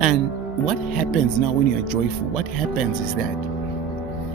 And what happens now when you are joyful? What happens is that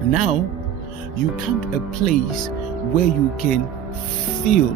now you come to a place where you can feel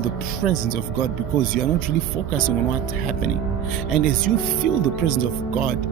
the presence of God, because you are not really focusing on what's happening. And as you feel the presence of God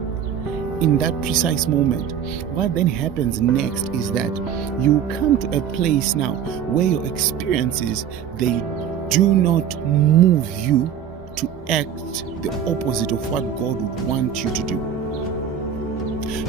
in that precise moment, what then happens next is that you come to a place now where your experiences, they do not move you to act the opposite of what God would want you to do.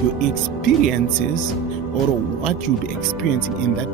Your experiences, or what you'll be experiencing in that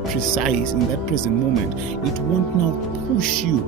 present moment, it won't now push you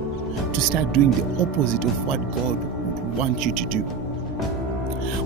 to start doing the opposite of what God would want you to do.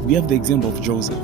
We have the example of Joseph.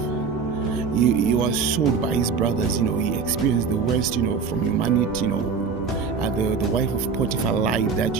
He was sold by his brothers. He experienced the worst, from humanity. The wife of Potiphar lied that,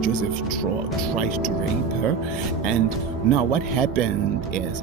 Joseph tried to rape her. And now what happened is,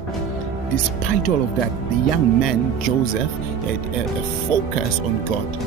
despite all of that, the young man, Joseph, had a focus on God.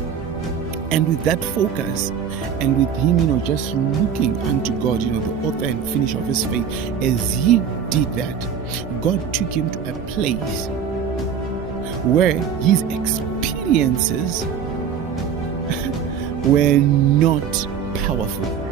And with that focus, and with him, just looking unto God, the author and finisher of his faith, as he did that, God took him to a place where his experiences were not powerful.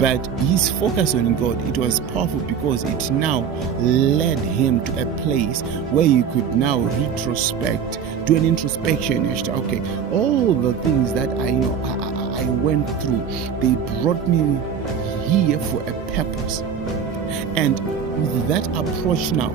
But his focus on God, it was powerful, because it now led him to a place where you could now retrospect, do an introspection. Okay, all the things that I went through, they brought me here for a purpose. And with that approach now,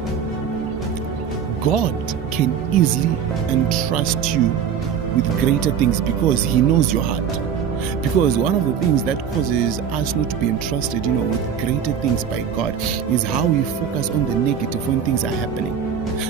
God can easily entrust you with greater things, because he knows your heart. Because one of the things that causes us not to be entrusted, with greater things by God, is how we focus on the negative when things are happening.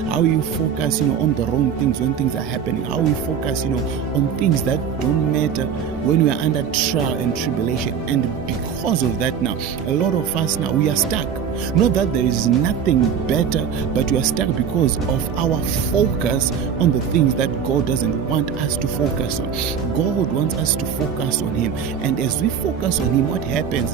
How you focus, on the wrong things when things are happening. How we focus, on things that don't matter when we are under trial and tribulation. And because of that now, a lot of us now, we are stuck. Not that there is nothing better, but we are stuck because of our focus on the things that God doesn't want us to focus on. God wants us to focus on him. And as we focus on him, what happens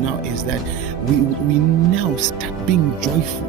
now is that we now start being joyful.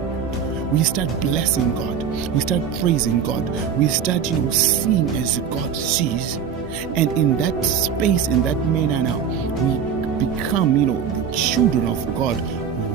We start blessing God. We start praising God. We start, seeing as God sees. And in that space, in that manner now, we become, the children of God,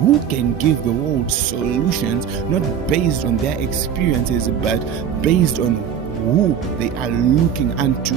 who can give the world solutions, not based on their experiences, but based on who they are looking unto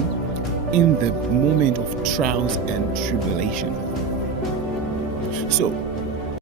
in the moment of trials and tribulation. So,